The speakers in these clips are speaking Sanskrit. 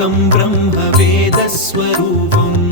विभुव्यापकं ब्रह्मवेदस्वरूपम्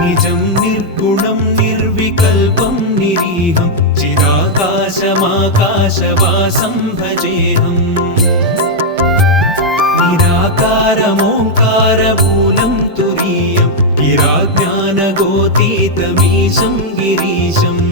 निजं निर्गुणं निर्विकल्पं निरीहं चिदाकाशमाकाशवासं भजेऽहम् निराकारमोङ्कारमूलं तुरीयं गिराज्ञानगोतीतमीशं गिरीशम्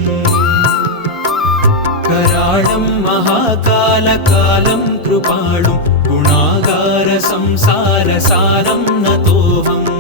कराळं महाकालकालं कृपाळुं गुणागार संसारसारं नतोऽहम्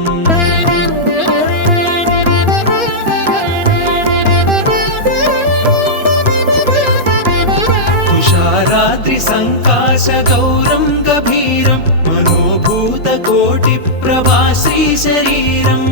तुषाराद्रिसङ्काशगौरं गभीरं मनोभूतकोटिप्रभाश्रीशरीरम्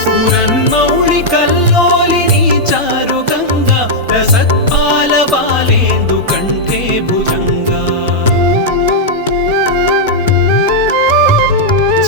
स्फुरन्मौलिकल्लोलिनी चारुगङ्गा रसत्पालबालेन्दुकण्ठे भुजङ्गा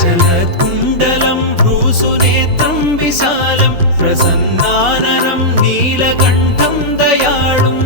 चलत्कुण्डलं भ्रूसुनेत्रं विशालं प्रसन्नाननं नीलकण्ठं दयाळुम्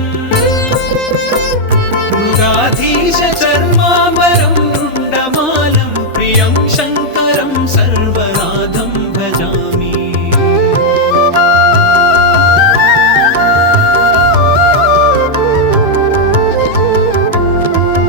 मृगाधीशचर्माम्बरं रुण्डमालं प्रियं शङ्करं सर्वनाथं भजामि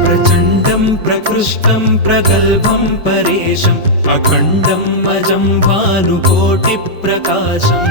प्रचण्डं प्रकृष्टं प्रगल्भं परेशम् अखण्डं अजं भानुकोटिप्रकाशम्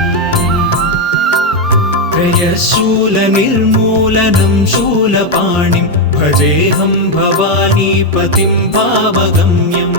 त्रयशूलनिर्मूलनं शूलपाणिं भजेऽहं भवानीपतिं भावगम्यम्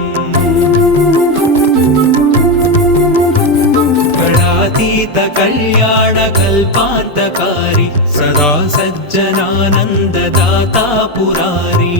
गणातीतकल्याणकल्पान्तकारी सदा सज्जनानन्ददाता पुरारी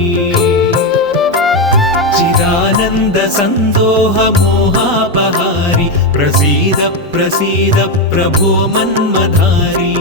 चिदानन्दसन्दोहमोहापहारी प्रसीद प्रसीद प्रभो मन्मधारी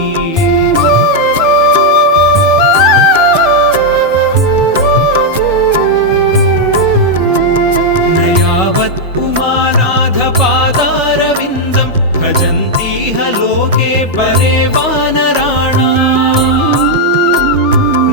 न यावत् पुमानाधपादारविन्दं भजन्तीह लोके परे वानराणाम्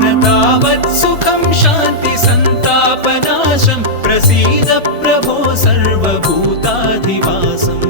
न तावत् सुखं शान्ति सन्तापनाशं प्रसीद प्रभो सर्वभूताधिवासम्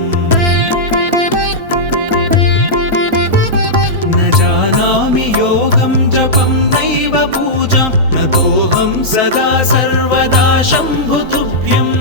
न जानामि योगं जपं नैव पूजां नतोऽहं सदा सर्वदा शम्भुतुभ्यम्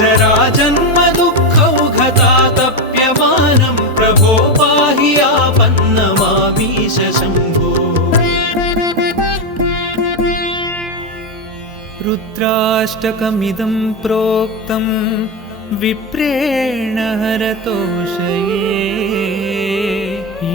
जराजन्म दुःखौघतातप्यमानं प्रभो पाहि आपन्नमामीश शम्भो रुद्राष्टकमिदं प्रोक्तं विप्रेण हरतोषये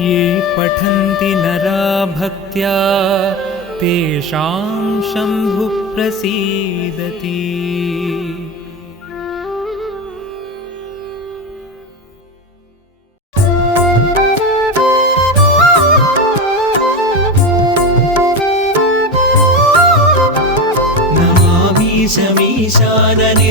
ये पठन्ति नरा भक्त्या तेषां शम्भुः प्रसीदति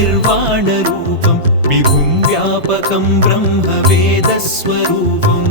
ईशाननिर्वाणरूपं विभुं व्यापकं ब्रह्मवेदस्वरूपम्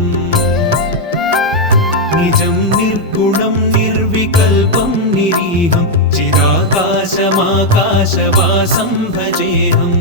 निजं निर्गुणं निर्विकल्पं निरीहं चिदाकाशमाकाशवासं भजेऽहम्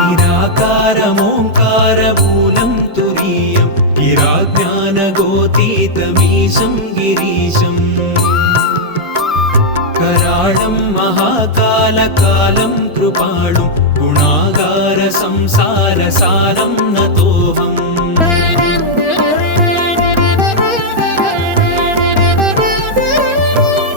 निराकारमोङ्कारमूलं तुरीयं गिराज्ञानगोतीतमीशं गिरीशम् कराळं महाकालकालं कृपाळुं गुणागार संसारसारं नतोऽहम्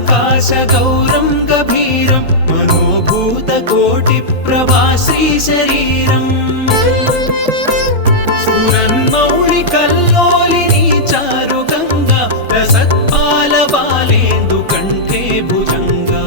तुषाराद्रिसङ्काशगौरं गभीरं मनोभूतकोटिप्रभाश्रीशरीरम् स्फुरन्मौलिकल्लोलिनी चारुगङ्गा रसत्पालबालेन्दुकण्ठे भुजङ्गा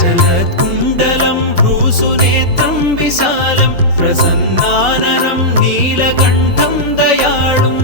चलत्कुण्डलं भ्रूसुनेत्रं विशालं प्रसन्नाननं नीलकण्ठं दयाळुम्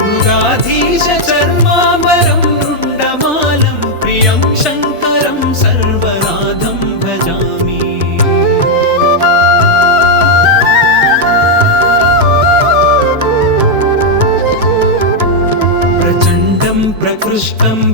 मृगाधीशचर्माम्बरं रुण्डमालं प्रियं शङ्करं सर्वनाथं भजामि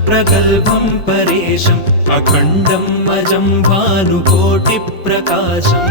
प्रगल्भं परेशम् अखण्डम् अजं भानुकोटिप्रकाशम्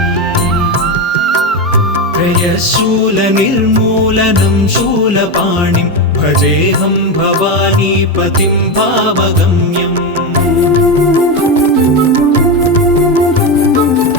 त्रयशूलनिर्मूलनं शूलपाणिं भजेऽहं भवानीपतिं भावगम्यम्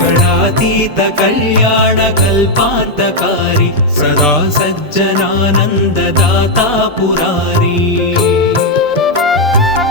गणातीतकल्याणकल्पान्तकारी सदा सज्जनानन्ददाता पुरारी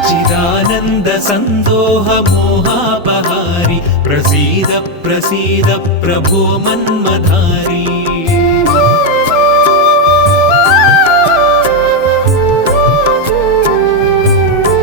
चिदानन्दसन्दोहमोहापहारि प्रसीद प्रसीद प्रभो मन्मधारी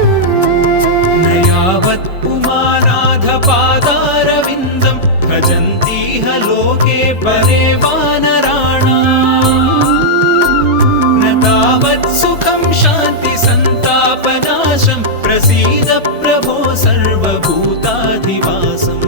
न यावत् पुमानाधपादारविन्दं भजन्तीह लोके परे वानराणाम् न तावत् सुखं शान्ति सन्तापनाशं प्रसीद प्रभो सर्वभूताधिवासम्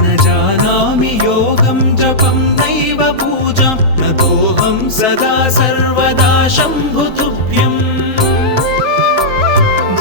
न जानामि योगं जपं नैव पूजां नतोऽहं सदा सर्वदा शम्भुतुभ्यम्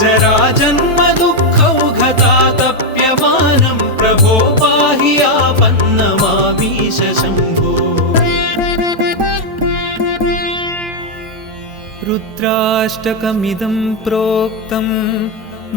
जराजन्म दुःखौघतातप्यमानं प्रभो पाहि आपन्नमामीश शम्भो रुद्राष्टकमिदं प्रोक्तं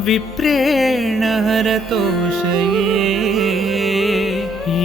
विप्रेण हरतोषये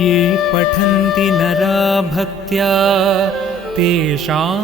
ये पठन्ति नरा भक्त्या तेषां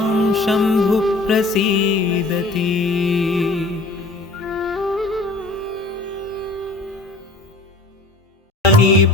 शम्भुः प्रसीदति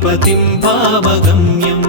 पतिं भावगम्यम्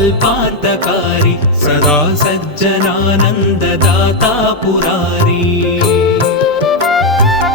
गणातीतकल्याणकल्पान्तकारी सदा सज्जनानन्ददाता पुरारी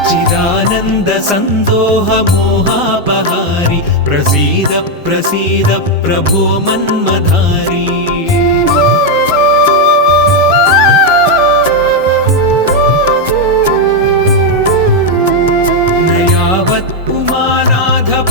चिदानन्दसन्दोहमोहापहारि प्रसीद प्रसीद प्रभो मन्मधारी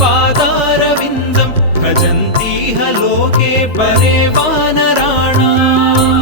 पादारविन्दं भजन्तीह लोके परे वानराणाम्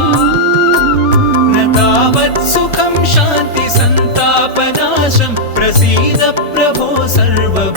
न तावत् सुखं शान्ति सन्तापनाशं प्रसीद प्रभो सर्वभूताधिवासम्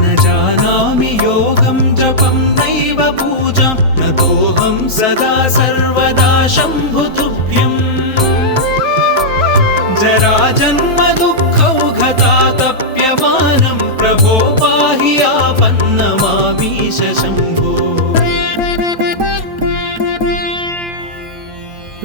न जानामि योगं जपं नैव पूजां नतोऽहं सदा सर्वदा शम्भुतुभ्यम् जराजन्म दुःखौघतातप्यमानं प्रभो पाहि आपन्नमामीश शम्भो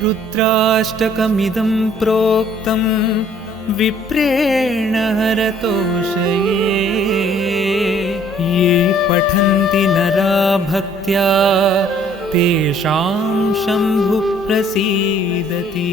रुद्राष्टकमिदं प्रोक्तं विप्रेण हरतोषये ये पठन्ति नरा भक्त्या तेषां शम्भुः प्रसीदति